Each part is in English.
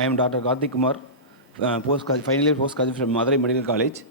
I am Dr. Karthik Kumar, final year postgraduate from Madurai Medical College.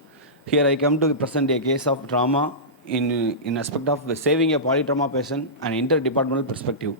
Here I come to present a case of trauma in aspect of saving a polytrauma patient and inter-departmental perspective.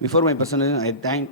Before my presentation, I thank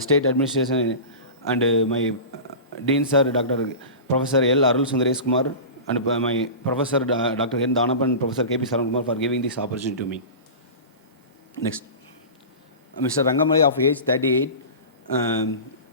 state administration and my dean sir, Dr. Professor L. Arul Sundaresh Kumar, and my professor Dr. N. Danapan and Professor K.P. Saran Kumar for giving this opportunity to me. Next. Mr. Rangamali of age 38,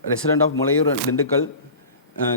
resident of Mulayur, Dindikkal,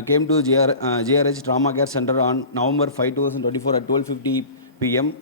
came to GRH Trauma Care Center on November 5, 2024 at 12:50 p.m.,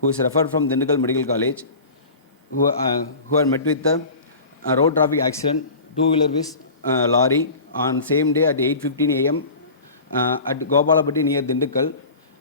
who is referred from Dindikkal Medical College, who are met with a road traffic accident, two-wheeler with lorry on same day at 8:15 a.m. At Gopalapatti near Dindikkal.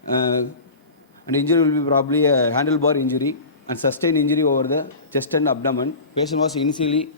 And injury will be probably a handlebar injury and sustained injury over the chest and abdomen. Patient was initially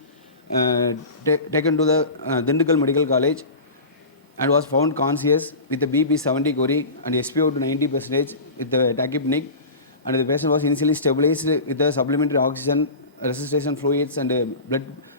taken to the Dindikkal Medical College and was found conscious with the BP 70 Cori and SpO2 90% with the tachypneic, and the patient was initially stabilized with the supplementary oxygen, resuscitation fluids and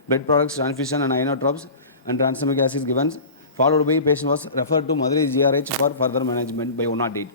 blood products transfusion and inotropes and tranexamic acid given. Followed by patient was referred to Madurai GRH for further management by 108.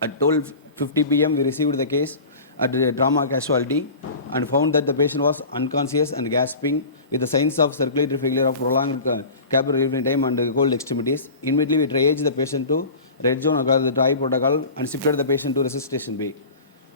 At 12:50 p.m. we received the case at the trauma casualty and found that the patient was unconscious and gasping with the signs of circulatory failure of prolonged capillary time and cold extremities. Immediately we triaged the patient to red zone according to the TRI protocol and shifted the patient to resuscitation bay.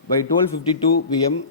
By 12:52 p.m.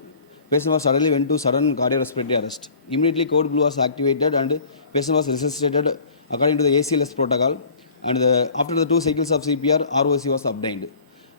patient was suddenly went to sudden cardiorespiratory arrest. Immediately code blue was activated and patient was resuscitated according to the ACLS protocol, and after the 2 cycles of CPR, ROC was obtained.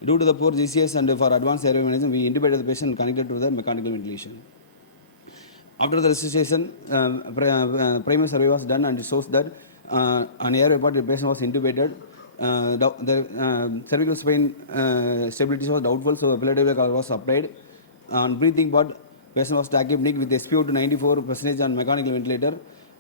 Due to the poor GCS and for advanced airway management, we intubated the patient and connected to the mechanical ventilation. After the resuscitation, primary survey was done and it shows that on airway part the patient was intubated. The cervical spine stability was doubtful, so epileptic valve was applied. On breathing part, patient was tachypneic with SpO2 94% on mechanical ventilator,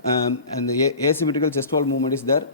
and the asymmetrical chest wall movement is there.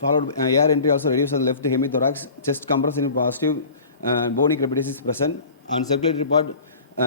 Followed air entry also reduced on the left hemithorax, chest compression positive, bony crepitus is present. On circulatory part,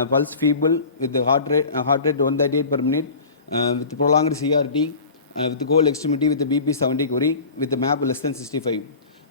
pulse feeble with the heart rate 138 per minute, with prolonged CRT, with the cold extremity with the BP 70 Cori, with the MAP less than 65.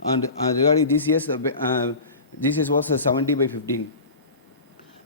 And regarding GCS, GCS was 70 by 15.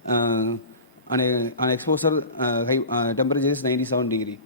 On exposure, temperature is 97 degree.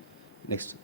Next.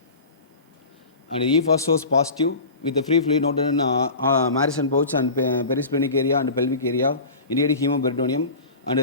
And EFOS was positive with the free fluid noted in Marison pouch and perisplenic area and pelvic area, indicating hemoperitoneum, and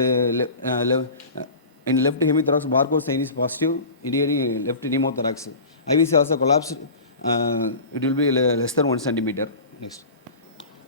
in left hemithorax barcode sign is positive, indicating left pneumothorax. IVC also collapsed, it will be less than 1 centimeter. Next.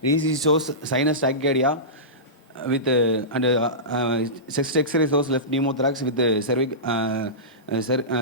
ECG shows sinus tachycardia with chest X-ray shows left pneumothorax with the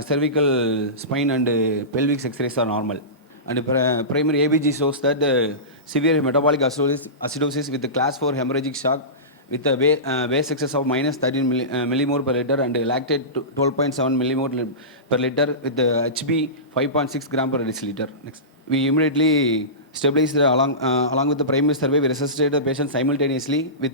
cervical spine and pelvic X-rays are normal. And primary ABG shows that the severe metabolic acidosis with the class 4 hemorrhagic shock with the base excess of minus 13 millimole per liter and lactate 12.7 millimole per liter with the HB 5.6 gram per deciliter. Next. We immediately stabilized along with the primary survey. We resuscitated the patient simultaneously with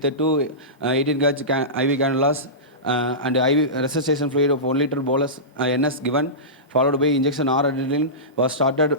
the 2 18-gauge IV cannulas and IV resuscitation fluid of 1 liter bolus NS given, followed by injection R-adrenaline was started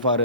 for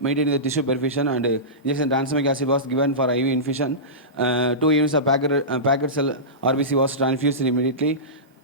maintaining the tissue perfusion, and injection tranexamic acid was given for IV infusion. 2 units of packet cell RBC was transfused immediately.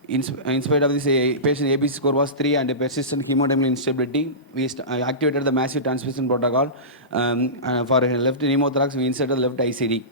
In spite of this, patient ABC score was 3 and persistent hemodynamic instability. We activated the massive transfusion protocol. For left pneumothorax, we inserted left ICD.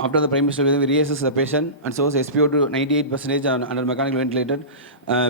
After the primary surgery, we reassess the patient and shows SpO2 98% under mechanical ventilator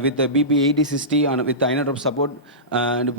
with the BP 80-60 and with the inotrope support and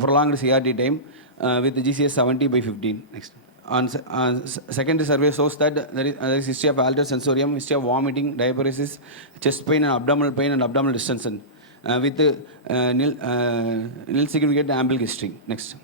prolonged CRT time with the GCS 70 by 15. Next. On secondary survey shows that there is history of altered sensorium, history of vomiting, diaphoresis, chest pain and abdominal distension with nil significant ample history. Next.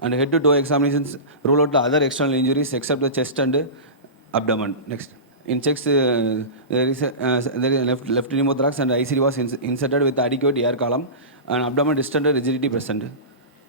And head-to-toe examinations rule out the other external injuries except the chest and abdomen. Next. In checks, there is left pneumothorax and ICD was inserted with adequate air column and abdomen distended rigidity present.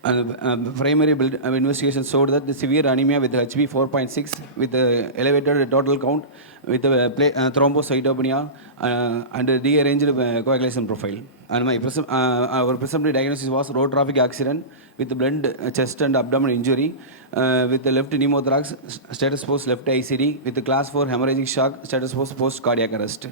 And primary investigation showed that the severe anemia with HB 4.6 with elevated total count with thrombocytopenia and rearranged coagulation profile. And our presumptive diagnosis was road traffic accident with blunt chest and abdominal injury with the left pneumothorax, status post left ICD with the class 4 hemorrhagic shock, status post cardiac arrest.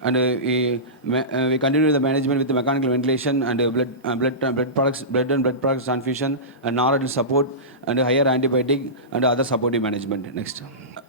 And we continue the management with the mechanical ventilation and blood and blood products transfusion and non-renal support and higher antibiotic and other supportive management. Next,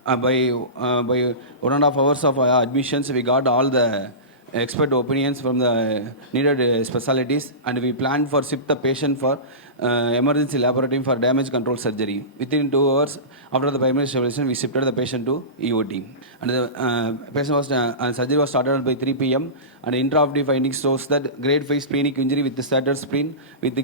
by 1.5 hours of admissions, we got all the expert opinions from the needed specialties, and we planned for ship the patient for emergency laboratory for damage control surgery. Within 2 hours after the primary stabilization, we shifted the patient to EOT. And the patient was surgery was started by 3 p.m. and intraoperative findings shows that grade 5 splenic injury with the shattered spleen with the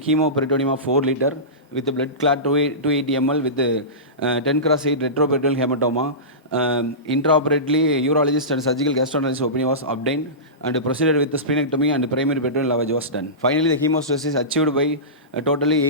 chemoperitoneum of 4 liter with the blood clot 280 ml with the 10x8 retroperitoneal hematoma. Intraoperatively, urologist and surgical gastroenterologist opinion was obtained and proceeded with the splenectomy and primary peritoneal lavage was done. Finally, the hemostasis achieved by totally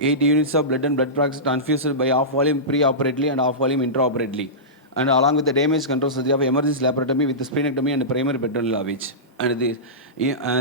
8 units of blood and blood products transfused by half volume pre-operatively and half volume intraoperatively, and along with the damage control surgery of emergency laparotomy with the splenectomy and primary peritoneal lavage. And the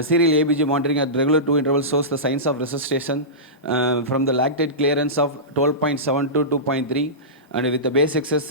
serial ABG monitoring at regular 2 intervals shows the signs of resuscitation from the lactate clearance of 12.7 to 2.3, and with the base excess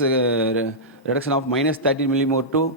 reduction of minus 13 millimole to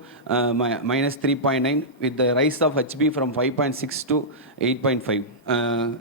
minus 3.9 with the rise of HB from 5.6 to 8.5.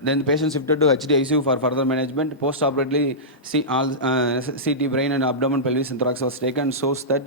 Then the patient shifted to HD ICU for further management. Post-operatively, CT brain and abdomen, pelvis and thorax was taken, shows that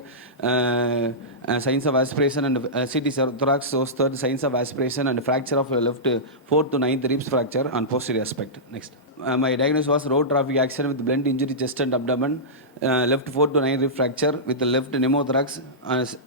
signs of aspiration, and CT thorax shows that signs of aspiration and fracture of left 4th to 9th ribs fracture on posterior aspect. Next. My diagnosis was road traffic accident with blunt injury chest and abdomen, left 4 to 9 rib fracture with the left pneumothorax,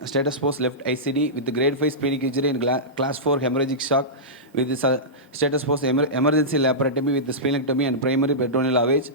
status post left ICD with the grade 5 splenic injury and class 4 hemorrhagic shock with the status post emergency laparotomy with the splenectomy and primary peritoneal lavage,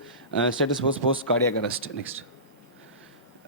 status post cardiac arrest. Next.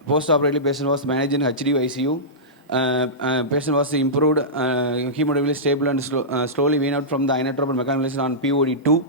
Post-operatively, patient was managed in HD ICU. Patient was improved, hemodynamically stable and slowly weaned out from the inotropic mechanization on POD2.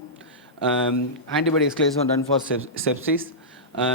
Antibody escalation done for sepsis.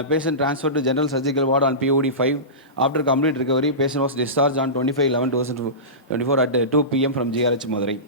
Patient transferred to general surgical ward on POD5. After complete recovery, patient was discharged on 25/11/2024 at 2 p.m. from GRH Madurai.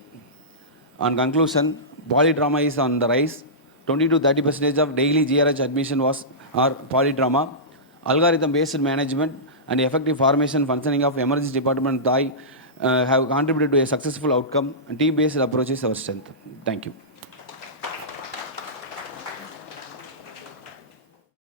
On conclusion, polytrauma is on the rise. 20 to 30% of daily GRH admission are polytrauma. Algorithm-based management and effective formation functioning of emergency department TAI have contributed to a successful outcome. Team-based approach is our strength. Thank you.